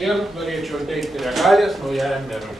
Ir norėčiau teikti regalijas naujajam merui.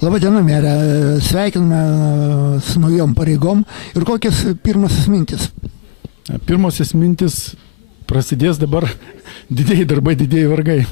Labadiena, merė. Sveikiname su naujom pareigom. Ir kokias pirmasis mintis? Pirmasis mintis prasidės dabar didieji darbai, didieji vargai.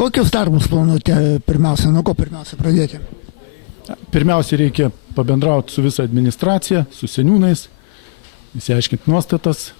Kokius darbus planuojate pirmiausia? Nuo ko pirmiausia pradėti? Pirmiausia, reikia pabendrauti su visa administracija, su seniūnais, išsiaiškinti nuostatas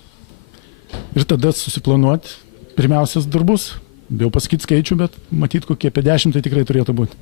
ir tada susiplanuoti pirmiausias darbus. Bijau pasakyti skaičių, bet matyt, kokie apie 10 tai tikrai turėtų būti.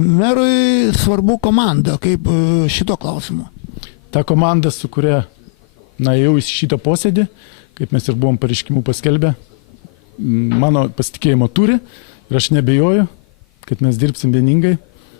Merui svarbu komanda, kaip šito klausimu. Ta komanda, su kuria jau į šitą posėdį, kaip mes ir buvom pareiškimų paskelbę, mano pasitikėjimo turi ir aš nebejoju, kad mes dirbsim vieningai,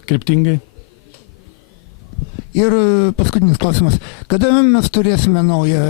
kryptingai. Ir paskutinis klausimas. Kada mes turėsime naują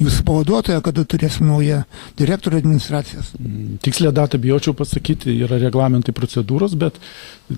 jūsų pavaduotoją, kada turėsime naują direktorių administracijos? Tikslę datą bijočiau pasakyti, yra reglamentai procedūros, bet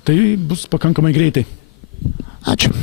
tai bus pakankamai greitai. Ačiū.